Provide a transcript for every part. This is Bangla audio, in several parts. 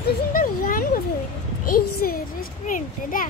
কত সুন্দর গান বসে এই যে রেস্টুরেন্ট এটা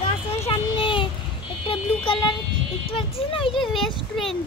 গাছের সামনে একটা ব্লু কালার দেখতে পাচ্ছি না ওইটা রেস্টুরেন্ট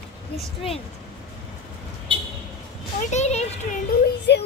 ওইটাই রেস্টুরেন্ট ওই যে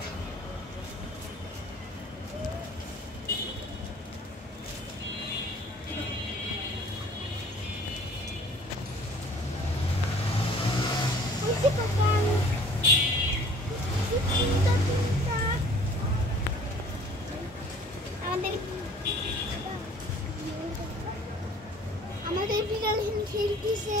আমাদের বিড়াল খেলতেছে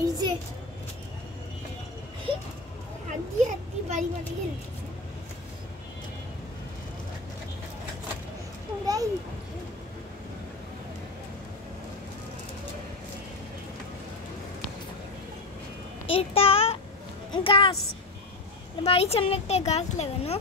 এই যে হাতি বাড়ি মাঠে খেলতেছে এটা গাছ বাড়ির সামনে একটা গাছ লাগানো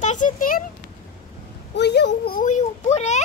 তার সাথে ওই উপরে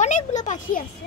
অনেকগুলো পাখি আছে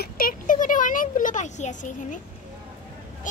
একটা একটা করে অনেকগুলো পাখি আছে এখানে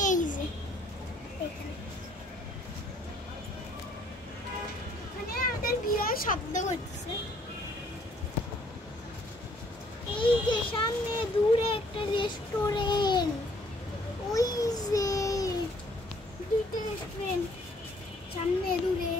এই যে এখানে আমাদের বিড়াল শব্দ করতেছে এই যে সামনে দূরে একটা রেস্টুরেন্ট ওই যে দুইটা রেস্টুরেন্ট সামনে দূরে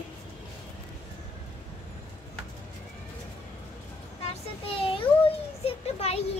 তার সাথে ওই যে একটা বাড়ি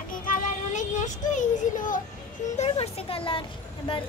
আগে কালার অনেক নষ্ট হয়ে গেছিল সুন্দর করছে কালার এবার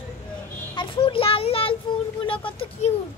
আর ফুল লাল লাল ফুলগুলো কত কিউট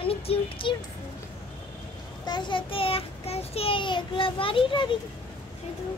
অনেক কিউট ফুল তার সাথে আকাশে এগুলো বাড়ি শুধু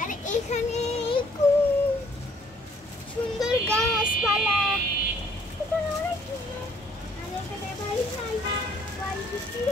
আর এখানে খুব সুন্দর গাছপালা এখানে অনেক সুন্দর আর এখানে বাড়ি ছিল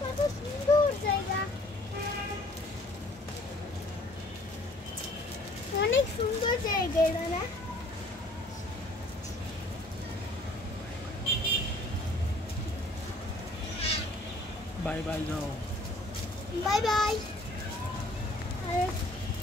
কত সুন্দর জায়গা অনেক সুন্দর জায়গা এটা না বাই বাই যাও বাই বাই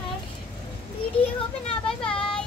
আর ভিডিও হবে না বাই বাই